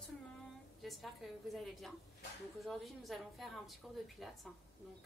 tout le monde, j'espère que vous allez bien. Donc aujourd'hui nous allons faire un petit cours de pilates. Donc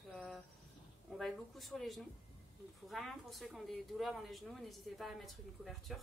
on va être beaucoup sur les genoux. Donc vraiment pour ceux qui ont des douleurs dans les genoux, n'hésitez pas à mettre une couverture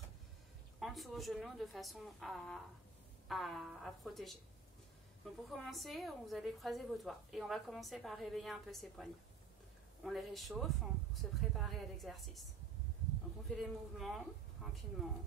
en dessous vos genoux de façon à protéger. Donc pour commencer, vous allez croiser vos doigts et on va commencer par réveiller un peu ses poignets. On les réchauffe pour se préparer à l'exercice. Donc on fait des mouvements tranquillement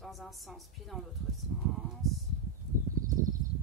dans un sens puis dans l'autre sens.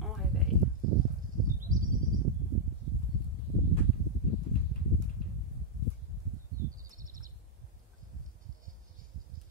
On réveille.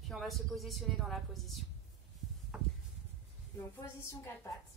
Puis on va se positionner dans la position. Donc position 4 pattes.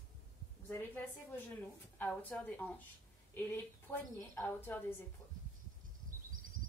Vous allez placer vos genoux à hauteur des hanches et les poignets à hauteur des épaules.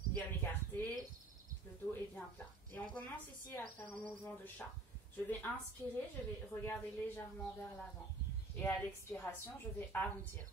Bien écarté, le dos est bien plat. Et on commence ici à faire un mouvement de chat. Je vais inspirer, je vais regarder légèrement vers l'avant. Et à l'expiration, je vais arrondir.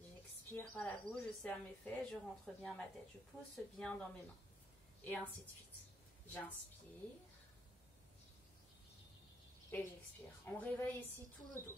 J'expire par la bouche, je serre mes fesses, je rentre bien ma tête. Je pousse bien dans mes mains. Et ainsi de suite. J'inspire. Et j'expire. On réveille ici tout le dos.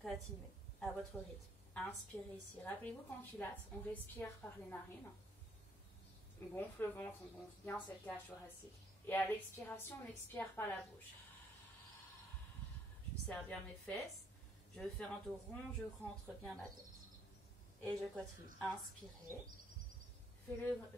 Continuez à votre rythme. Inspirez ici. Rappelez-vous qu'en pilates, on respire par les narines. On gonfle le ventre, on gonfle bien cette cage thoracique. Et à l'expiration, on expire par la bouche. Je serre bien mes fesses. Je vais faire un tour rond, je rentre bien ma tête. Et je continue. Inspirez.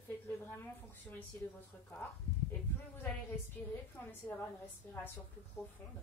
Faites-le vraiment en fonction ici de votre corps. Et plus vous allez respirer, plus on essaie d'avoir une respiration plus profonde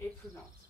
et plus lente.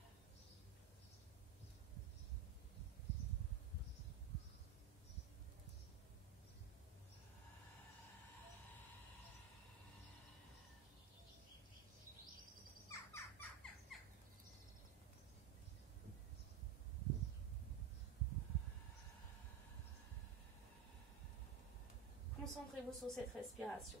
Concentrez-vous sur cette respiration.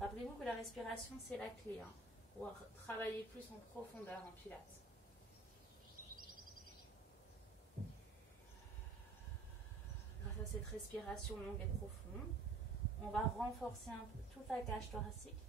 Rappelez-vous que la respiration, c'est la clé pour travailler plus en profondeur en pilates. Grâce à cette respiration longue et profonde, on va renforcer un peu toute la cage thoracique,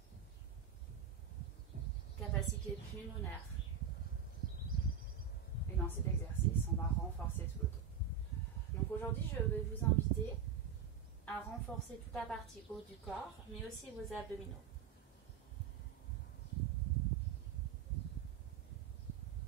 capacité pulmonaire. Et dans cet exercice, on va renforcer tout le dos. Donc aujourd'hui, je vais vous inviter à renforcer toute la partie haut du corps, mais aussi vos abdominaux.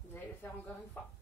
Vous allez le faire encore une fois.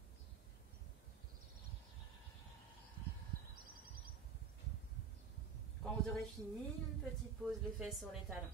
Quand vous aurez fini, une petite pause, les fesses sur les talons.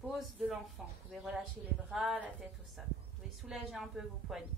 Pause de l'enfant. Vous pouvez relâcher les bras, la tête au sol. Vous pouvez soulager un peu vos poignets.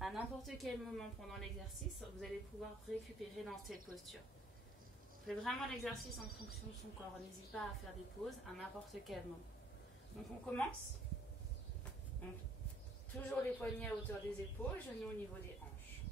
À n'importe quel moment pendant l'exercice, vous allez pouvoir récupérer dans cette posture. Faites vraiment l'exercice en fonction de son corps. N'hésitez pas à faire des pauses à n'importe quel moment. Donc on commence. Donc, toujours les poignets à hauteur des épaules, genoux au niveau des hanches.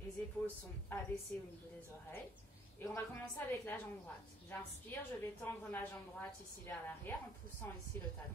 Les épaules sont abaissées au niveau des oreilles. Et on va commencer avec la jambe droite. J'inspire, je vais tendre ma jambe droite ici vers l'arrière en poussant ici le talon.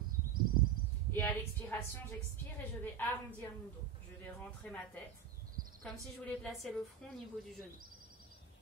Et à l'expiration, j'expire et je vais arrondir mon dos. Je vais rentrer ma tête comme si je voulais placer le front au niveau du genou.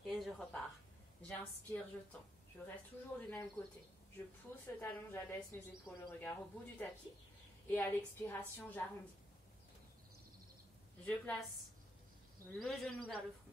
Et je repars. J'inspire, je tends. Je reste toujours du même côté. Je pousse le talon, j'abaisse mes épaules, le regard au bout du tapis. Et à l'expiration, j'arrondis. Je place le genou vers le front.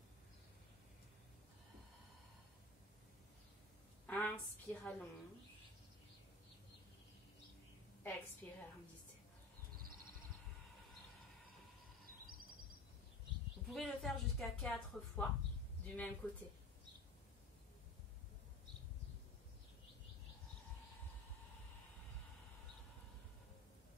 Inspire, allonge. Expire, arrondissez. Vous pouvez le faire jusqu'à 4 fois du même côté.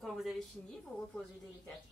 Quand vous avez fini, vous reposez délicatement.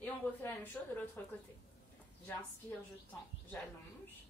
Et on refait la même chose de l'autre côté. J'inspire, je tends, j'allonge.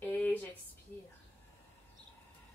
Et j'expire.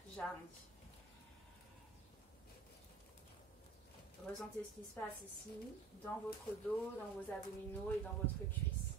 J'arrondis. Ressentez ce qui se passe ici, dans votre dos, dans vos abdominaux et dans votre cuisse.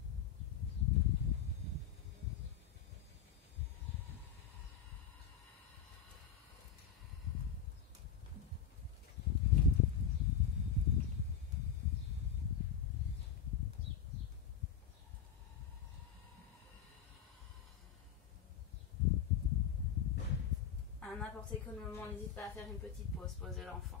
À n'importe quel moment, n'hésitez pas à faire une petite pause, pause de l'enfant.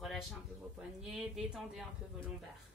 Relâchez un peu vos poignets, détendez un peu vos lombaires.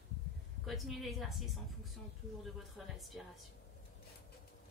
Continuez l'exercice en fonction toujours de votre respiration.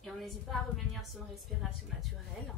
Et on n'hésite pas à revenir sur une respiration naturelle.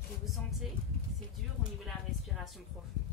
Si vous sentez, c'est dur au niveau de la respiration profonde.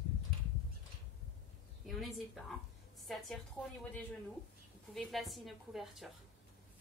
Et on n'hésite pas. Hein. Si ça tire trop au niveau des genoux, vous pouvez placer une couverture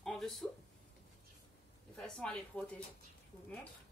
en dessous, de façon à les protéger. Je vous montre.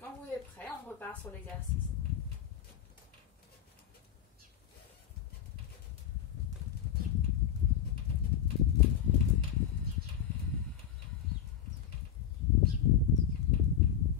Quand vous êtes prêt, on repart sur l'exercice.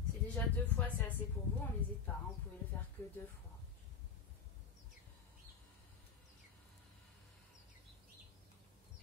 Si déjà 2 fois c'est assez pour vous, on n'hésite pas, hein, vous pouvez le faire que 2 fois.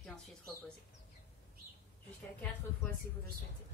Puis ensuite reposer. Jusqu'à 4 fois si vous le souhaitez.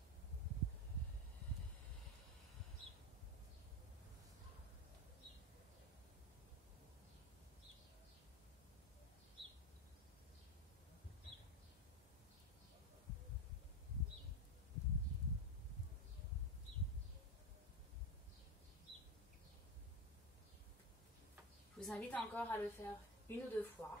Je vous invite encore à le faire 1 ou 2 fois,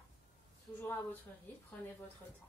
toujours à votre rythme, prenez votre temps.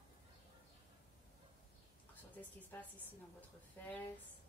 Ressentez ce qui se passe ici dans votre fesse,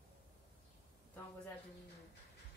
dans vos abdominaux.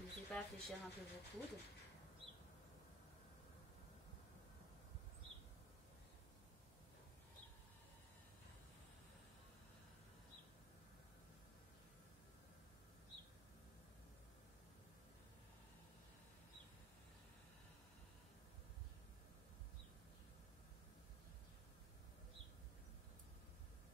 N'hésitez pas à fléchir un peu vos coudes.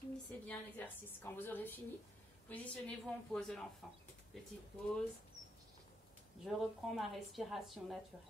Finissez bien l'exercice. Quand vous aurez fini, positionnez-vous en pause de l'enfant. Petite pause. Je reprends ma respiration naturelle.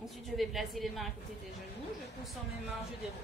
Ensuite, je vais placer les mains à côté des genoux. Je pousse sur mes mains, je déroule.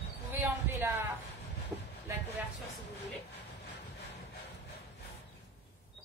Vous pouvez enlever la couverture si vous voulez.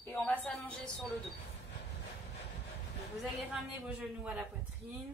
Et on va s'allonger sur le dos. Donc vous allez ramener vos genoux à la poitrine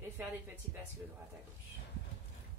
et faire des petites bascules de droite à gauche.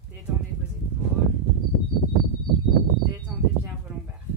Détendez vos épaules. Détendez bien vos lombaires.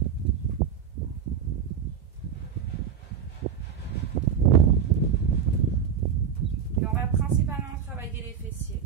Et on va principalement travailler les fessiers,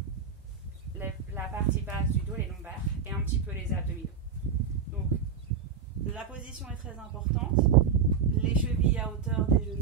la partie basse du dos, les lombaires, et un petit peu les abdominaux. Donc la position est très importante. Les chevilles à hauteur des genoux.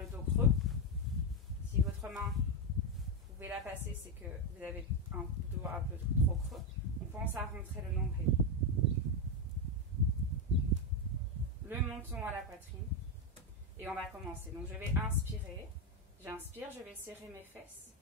le dos creux. Si votre main, vous pouvez la passer, c'est que vous avez un dos un peu trop creux. On pense à rentrer le nombril. Le menton à la poitrine. Et on va commencer. Donc je vais inspirer. J'inspire, je vais serrer mes fesses.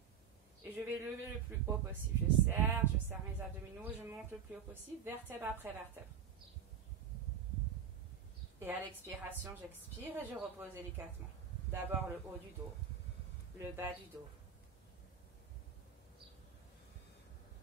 Et je vais lever le plus haut possible. Je serre mes abdominaux, je monte le plus haut possible, vertèbre après vertèbre. Et à l'expiration, j'expire et je repose délicatement. D'abord le haut du dos, le bas du dos.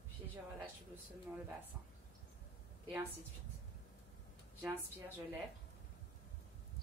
Puis je relâche tout doucement le bassin. Et ainsi de suite. J'inspire, je lève.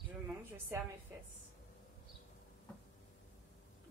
Je monte, je serre mes fesses.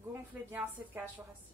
Gonflez bien cette cage thoracique.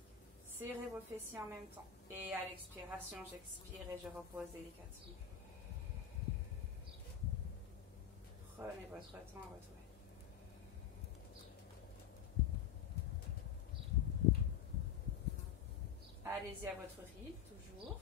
Serrez vos fessiers en même temps. Et à l'expiration, j'expire et je repose délicatement. Prenez votre temps à votre rythme. Allez-y à votre rythme, toujours.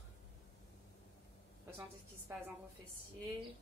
Ressentez ce qui se passe dans vos fessiers.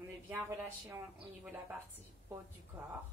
On est bien relâché au niveau de la partie haute du corps.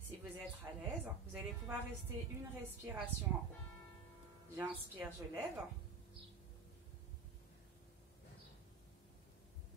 Si vous êtes à l'aise, vous allez pouvoir rester une respiration en haut. J'inspire, je lève.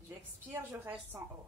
J'expire, je reste en haut.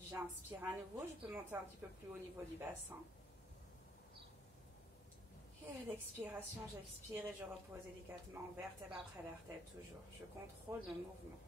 J'inspire à nouveau, je peux monter un petit peu plus haut au niveau du bassin. Et à l'expiration, j'expire et je repose délicatement, vertèbre après vertèbre toujours. Je contrôle le mouvement.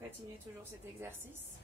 Continuez toujours cet exercice.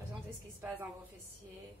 Ressentez ce qui se passe dans vos fessiers.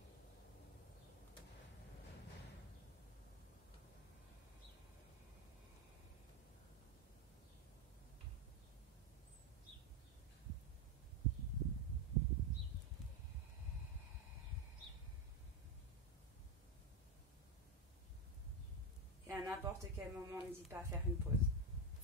Et à n'importe quel moment, n'hésitez pas à faire une pause.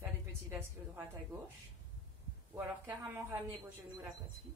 Faire des petits bascules droite à gauche. Ou alors carrément ramener vos genoux à la poitrine.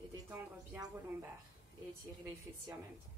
Et détendre bien vos lombaires. Et étirer les fessiers en même temps.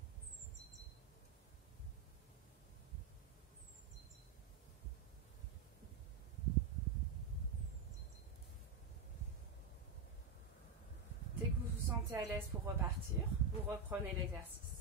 Dès que vous vous sentez à l'aise pour repartir, vous reprenez l'exercice.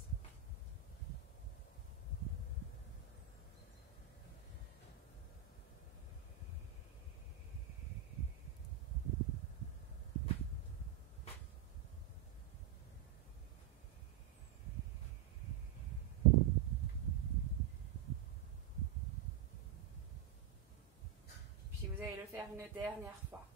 Puis vous allez le faire une dernière fois.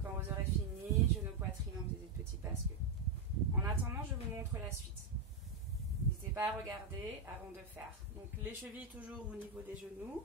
Quand vous aurez fini, genoux, poitrine, on faisait des petits bascules. En attendant, je vous montre la suite. N'hésitez pas à regarder avant de faire. Donc les chevilles toujours au niveau des genoux,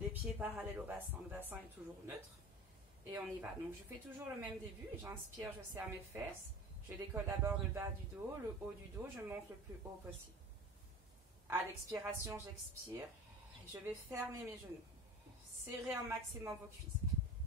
les pieds parallèles au bassin. Le bassin est toujours neutre. Et on y va. Donc je fais toujours le même début. J'inspire, je serre mes fesses. Je décolle d'abord le bas du dos, le haut du dos. Je monte le plus haut possible. À l'expiration, j'expire. Et je vais fermer mes genoux. Serrez un maximum vos cuisses.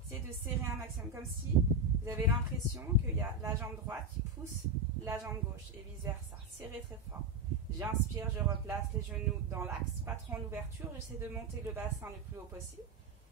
Essayez de serrer un maximum, comme si vous avez l'impression qu'il y a la jambe droite qui pousse la jambe gauche et vice versa. Serrez très fort. J'inspire, je replace les genoux dans l'axe, pas trop en ouverture. J'essaie de monter le bassin le plus haut possible.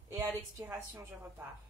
Et à l'expiration, je repars.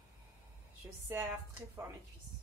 Je serre très fort mes cuisses.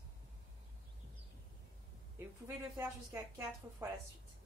Et vous pouvez le faire jusqu'à 4 fois la suite.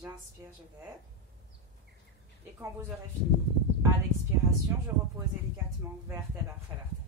J'inspire, je lève. Et quand vous aurez fini, à l'expiration, je repose délicatement, vertèbre après vertèbre.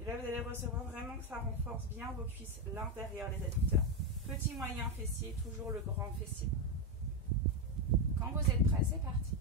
Et là, vous allez recevoir vraiment que ça renforce bien vos cuisses, l'intérieur des adducteurs. Petit, moyen fessier, toujours le grand fessier. Quand vous êtes prêts, c'est parti.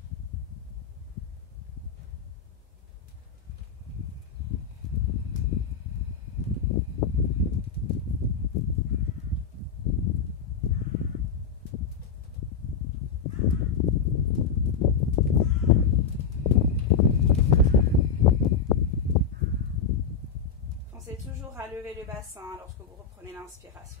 à lever le bassin lorsque vous reprenez l'inspiration.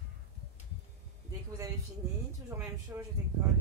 Dès que vous avez fini, toujours même chose, je décolle,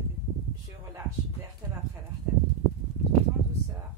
je relâche vertèbre après vertèbre, tout en douceur.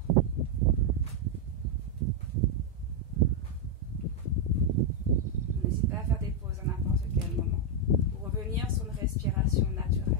N'hésitez pas à faire des pauses à n'importe quel moment pour revenir sur une respiration naturelle.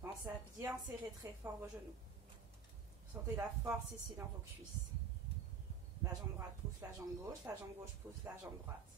Pensez à bien serrer très fort vos genoux. Sentez la force ici dans vos cuisses. La jambe droite pousse la jambe gauche pousse la jambe droite.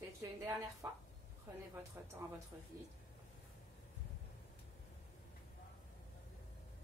Faites-le une dernière fois. Prenez votre temps à votre rythme.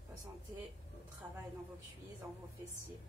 Ressentez le travail dans vos cuisses, dans vos fessiers.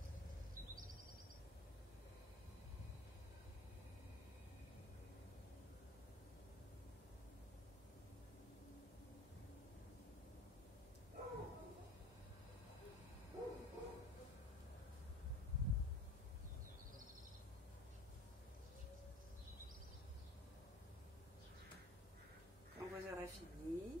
Vous aurez fini.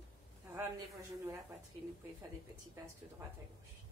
Ramenez vos genoux à la poitrine. Vous pouvez faire des petits basques de droite à gauche.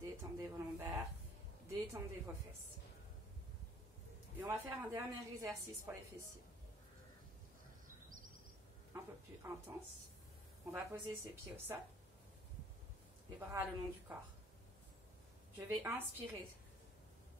Détendez vos lombaires. Détendez vos fesses. Et on va faire un dernier exercice pour les fessiers. Un peu plus intense. On va poser ses pieds au sol. Les bras le long du corps. Je vais inspirer.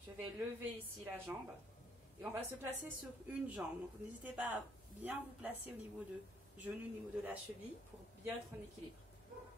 Je vais lever ici la jambe. Et on va se placer sur une jambe. Donc n'hésitez pas à bien vous placer au niveau de genou, au niveau de la cheville pour bien être en équilibre.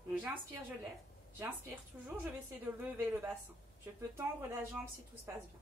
Donc j'inspire, je lève. J'inspire toujours, je vais essayer de lever le bassin. Je peux tendre la jambe si tout se passe bien.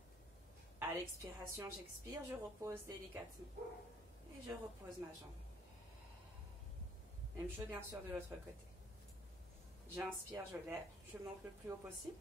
À l'expiration, j'expire, je repose délicatement. Et je repose ma jambe. Même chose bien sûr de l'autre côté. J'inspire, je lève, je monte le plus haut possible.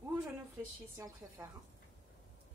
Ou je nous fléchis si on préfère.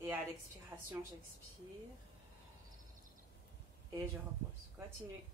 Et à l'expiration, j'expire. Et je repose. Continuez.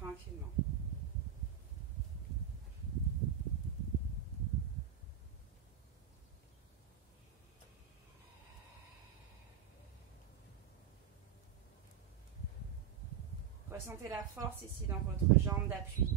Tranquillement. Ressentez la force ici dans votre jambe d'appui.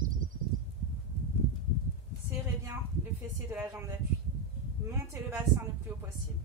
Serrez bien le fessier de la jambe d'appui. Montez le bassin le plus haut possible.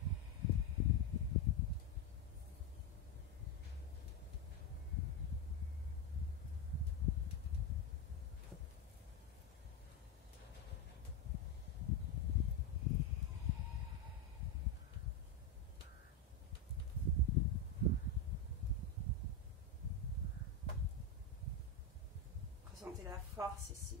Ressentez la force ici,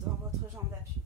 dans votre jambe d'appui.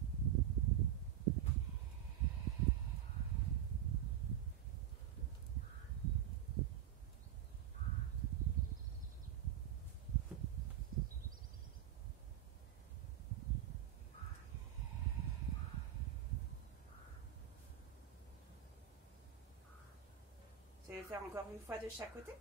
Vous allez faire encore une fois de chaque côté.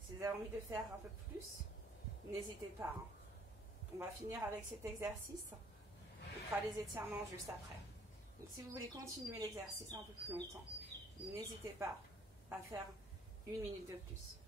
Si vous avez envie de faire un peu plus, n'hésitez pas. On va finir avec cet exercice. On fera les étirements juste après. Donc si vous voulez continuer l'exercice un peu plus longtemps, n'hésitez pas à faire 1 minute de plus.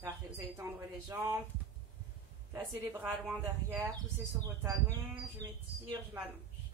Parfait, vous allez tendre les jambes, placez les bras loin derrière, poussez sur vos talons, je m'étire, je m'allonge.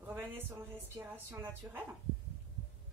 Revenez sur une respiration naturelle.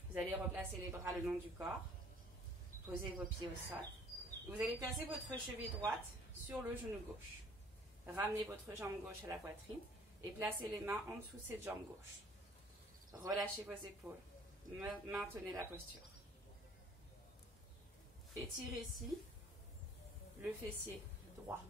Vous allez replacer les bras le long du corps, posez vos pieds au sol. Vous allez placer votre cheville droite sur le genou gauche. Ramenez votre jambe gauche à la poitrine et placez les mains en dessous de cette jambe gauche. Relâchez vos épaules, maintenez la posture. Étirez ici le fessier droit.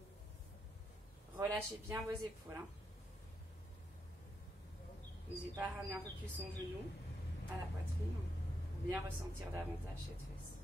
Relâchez bien vos épaules. N'hésitez pas à ramener un peu plus son genou à la poitrine pour bien ressentir davantage cette fesse.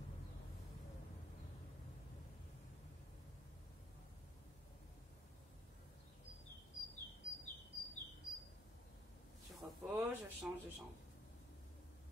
Je repose, je change de jambe.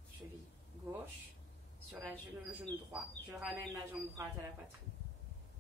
Cheville gauche sur le genou droit. Je ramène ma jambe droite à la poitrine.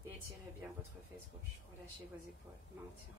Étirez bien votre fesse gauche. Relâchez vos épaules. Maintien.